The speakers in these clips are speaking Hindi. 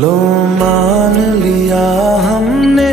लो मान लिया हमने,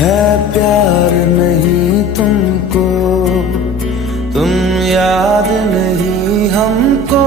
है प्यार नहीं तुमको, तुम याद नहीं हमको,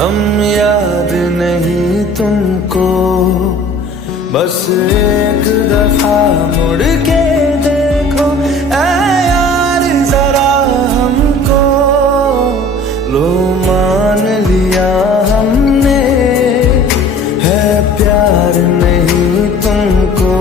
हम याद नहीं तुमको। बस एक दफा मुड़ के देखो ऐ यार जरा हमको, लो मान लिया हमने, है प्यार नहीं तुमको,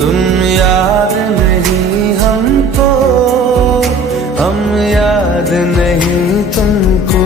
तुम याद नहीं हमको, हम याद नहीं तुमको।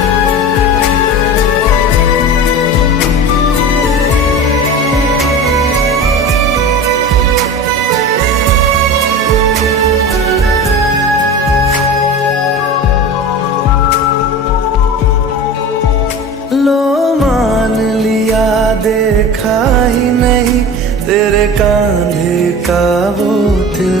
लो मान लिया देखा ही नहीं तेरे कांधे का वो दिल,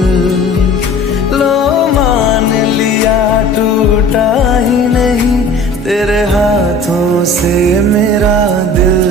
लो मान लिया टूटा ही नहीं तेरे हाथों से मेरा दिल।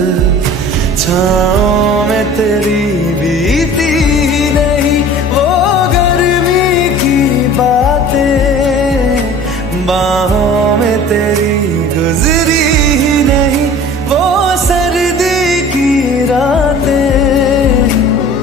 छाँव में तेरी बीती ही नहीं वो गर्मी की बातें, बाहों में तेरी गुजरी ही नहीं वो सर्दी की रातें।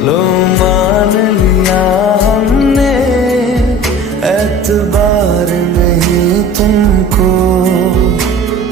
लो मान लिया हमने, एतबार नहीं तुमको,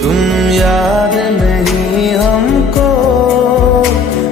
तुम याद नहीं हमको,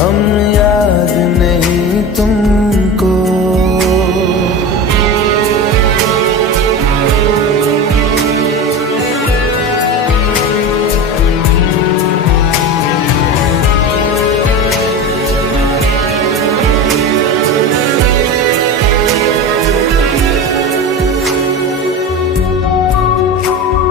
हम याद नहीं तुमको।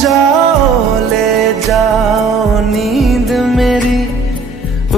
जाओ ले जाओ नींद मेरी,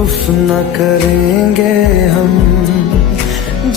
उफ न करेंगे हम,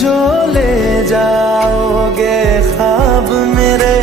जो ले जाओगे ख्वाब मेरे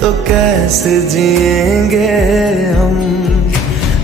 तो कैसे जिएंगे हम।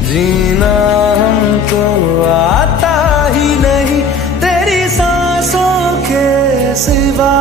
जीना हमको आता ही नहीं तेरी सांसों के सिवा,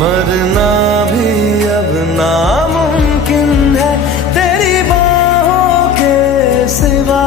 मरना भी अब नामुमकिन है तेरी बाहों के सिवा।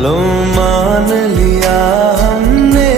लो मान लिया हमने,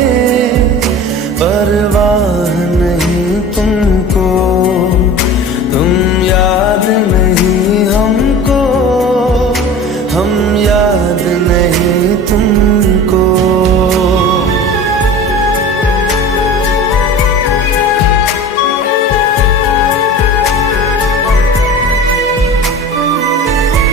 परवाह नहीं तुमको, तुम याद नहीं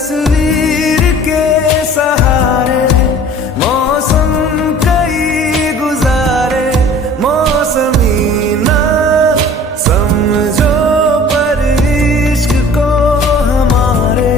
तस्वीर के सहारे मौसम कई गुजारे, मौसमी ना समझो पर इश्क को हमारे,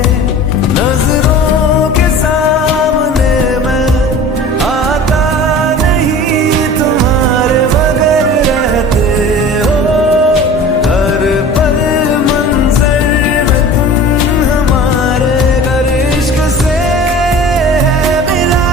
नजरों के सामने मैं आता नहीं तुम्हारे, मगर रहते हो हर पल मंजर में तुम हमारे। अगर इश्क से है मिला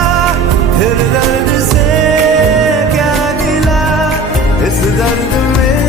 फिर दर्द से क्या गिला, इस दर्द में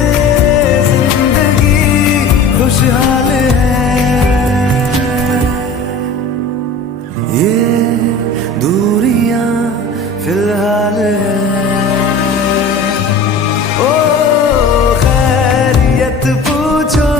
जिंदगी खुशहाल है। ये दूरियां फिलहाल है। ओ खैरियत पूछो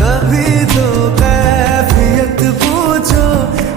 कभी तो कैफियत पूछो,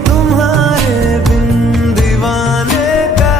तुम्हारे बिन दीवाने का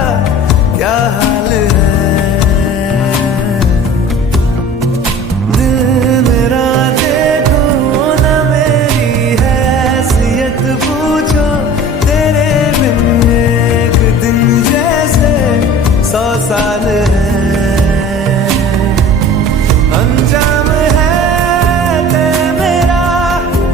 क्या हाल है। दिल मेरा देखो ना मेरी हैसियत पूछो, तेरे बिन एक दिन जैसे 100 साल है। अंजाम है मेरा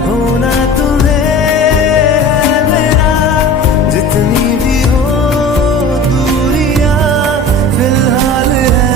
होना तुम्हें है मेरा, जितनी भी हो दूरियां फिलहाल है।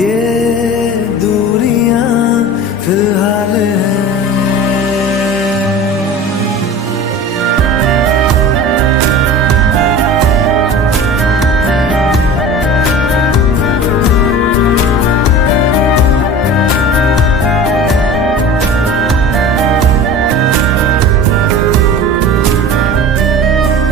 ये दूरियां फिलहाल है।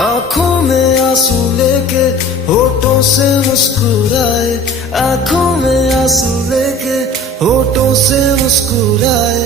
आंखों में आंसू लेके होठों से मुस्कुराए, आंखों में आंसू लेके होठों से मुस्कुराए,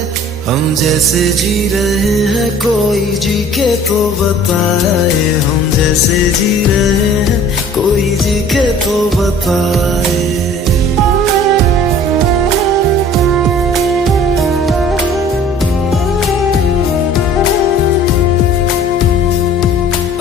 हम जैसे जी रहे हैं कोई जी के तो बताए, हम जैसे जी रहे हैं कोई जी के तो बताए।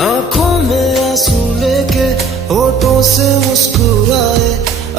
आंखों में आंसू लेके होठों से मुस्कुराए,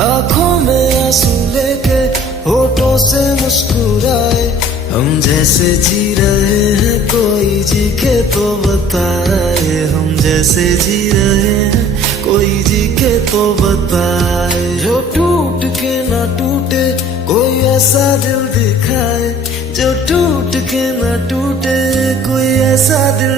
आंखों में आंसू लेके होठों से मुस्कुराए, हम जैसे जी रहे हैं कोई जी के तो बताए, हम जैसे जी रहे हैं कोई जी के तो बताए। जो टूट के ना टूटे कोई ऐसा दिल दिखाए, जो टूट के ना टूटे कोई ऐसा दिल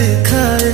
दिखाए,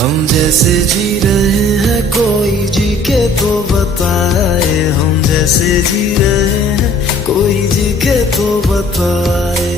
हम जैसे जी रहे हैं कोई जी के तो बताए, हम जैसे जी रहे हैं कोई जी के तो बताए।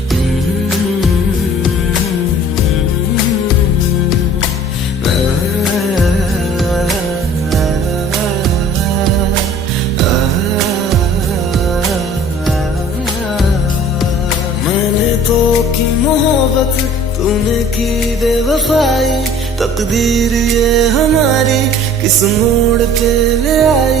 तो की मोहब्बत तूने की बेवफाई, तकदीर ये हमारी किस मोड़ पे ले आई,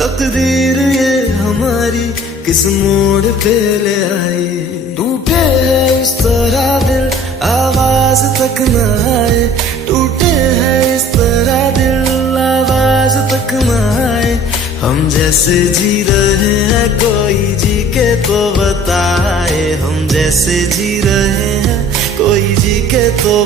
तकदीर ये हमारी किस मोड़ पे ले आई। टूटे है इस तरह दिल आवाज तक न आए, टूटे है इस तरह दिल आवाज तक न आए, हम जैसे जी रहे हैं कोई जी के तो बताए, हम जैसे जी रहे हैं कोई जी के तो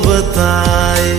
बताए।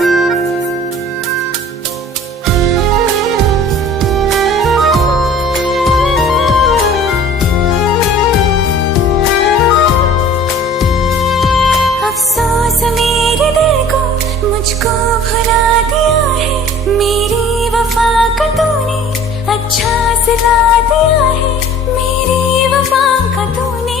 बदला दिया है, मेरी वफा का तूने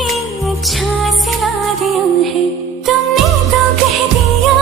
अच्छा सिला दिया है। तुमने तो कह दिया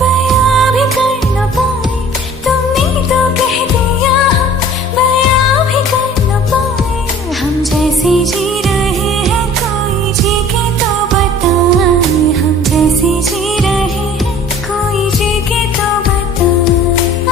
बयां भी कर न पाए, तुमने तो कह दिया बयां भी कर न पाए। हम जैसे जी रहे हैं कोई जी के तो बताए, हम जैसे जी रहे हैं कोई जी के तो बताए।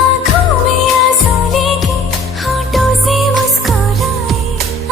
आँखों में आंसू लेके होठों से मुस्कुराए,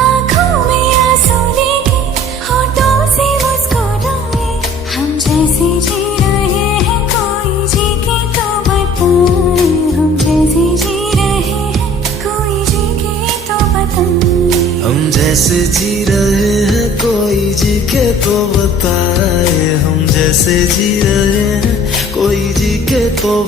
आँखों में आंसू लेके होठों से मुस्कुराए। हम जैसे जी रहे हैं कोई जी के तो बताए, हम जैसे जी रहे हैं कोई जी के तो बताए। हम जैसे जी रहे हैं कोई जी के तो बताए, हम जैसे जी रहे हैं कोई जी के तो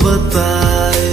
बताए।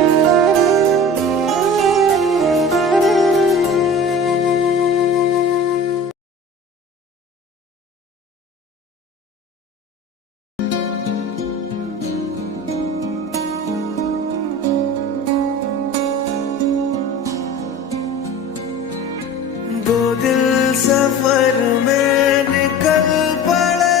दो दिल सफर में निकल पड़े,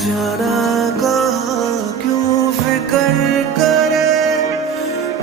जाना कहाँ क्यों फिकर करे,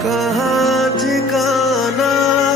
कहाँ ठिकाना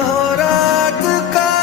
हो रात का,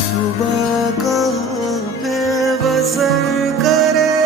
सुबह कहाँ पे बसर करे।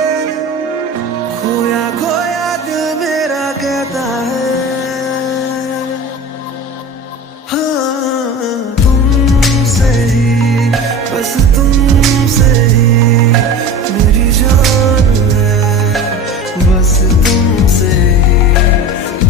खोया खोया दिल मेरा कहता है, हाँ तुमसे ही, बस तुमसे ही मेरी जान है, बस तुमसे ही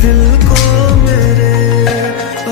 दिल को मेरे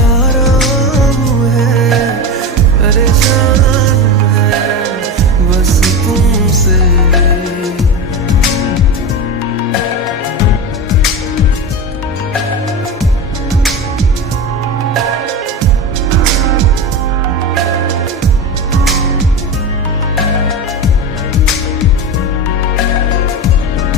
आराम है, परेशान है बस तुमसे ही।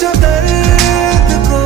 जो दर्द को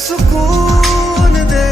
सुकून दे,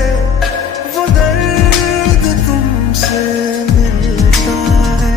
वो दर्द तुमसे मिलता है।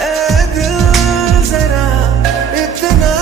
ऐ दिल जरा इतना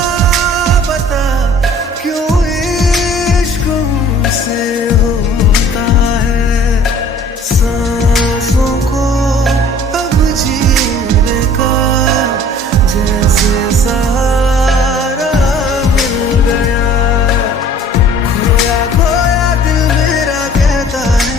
बता, क्यों इश्क मुझसे होता है। सांसों को अब जीने का जैसे सहारा मिल गया, खोया खोया दिल मेरा कहता है,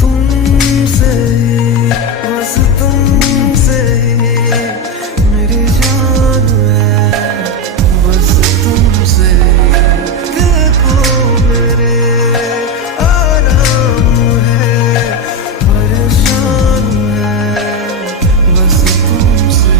तुमसे ही, बस तुमसे ही मेरी जान है, बस तुमसे ही दिल को मेरे आराम है, परेशान है बस तुमसे।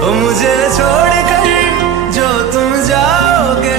ओ मुझे छोड़कर जो तुम जाओगे,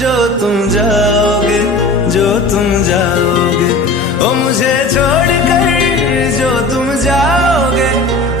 जो तुम जाओगे, जो तुम जाओगे, ओ मुझे छोड़कर जो तुम जाओगे,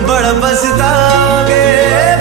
बड़ा पछताओगे,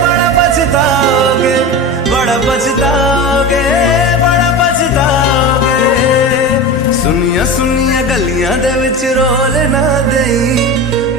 बड़ा पछताओगे, बड़ा पछताओगे, बड़ा पछताओगे। सुनिया सुनिया गलियां दे विच रोल ना देई,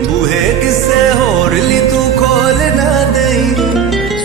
बूहे किसे होर ली तू खोल ना देई।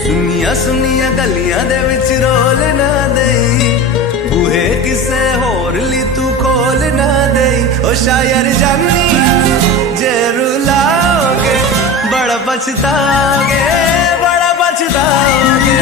सुनिया सुनिया गलियां दे विच रोल ना देई, बूहे किसे होर ली तू खोल ना देई। ओ शायर जानी जे रुलाओगे, पछताओगे, बड़ा पछताओगे।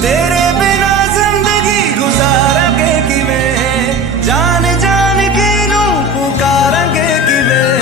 तेरे बिना जिंदगी गुजारांगे किवें, जान जान की नू पुकारांगे किवें।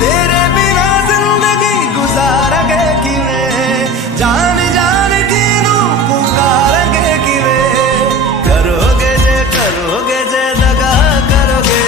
तेरे बिना जिंदगी गुजारांगे किवें, जान जान की नू पुकारांगे किवें। करोगे जे दगा करोगे,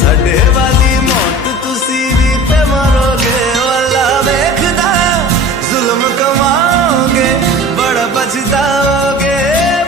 साडे वाली मौत तुसी भी ते मरोगे। वाला वेखदा जुल्म कमाओगे, बड़ा पछताओगे,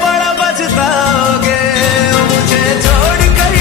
बड़ा पछताओगे। मुझे छोड़ कर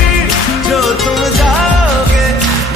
जो तुम जाओगे,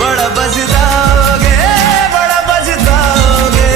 बड़ा पछताओगे, बड़ा पछताओगे।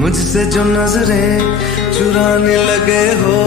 मुझसे जो नजरें चुराने लगे हो,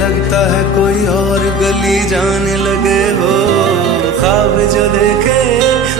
लगता है कोई और गली जाने लगे हो। ख्वाब जो देखे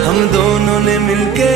हम दोनों ने मिलके,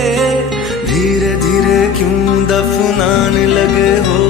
धीरे धीरे क्यों दफनाने लगे हो।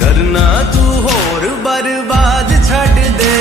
करना तू होर बर्बाद छड़ दे,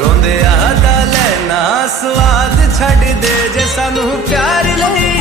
रोंदे आदा लेना स्वाद छड़ दे। जे सानू प्यार लई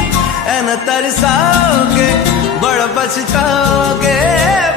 ऐन तरसाओगे, बड़ा पछताओगे,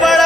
बड़ा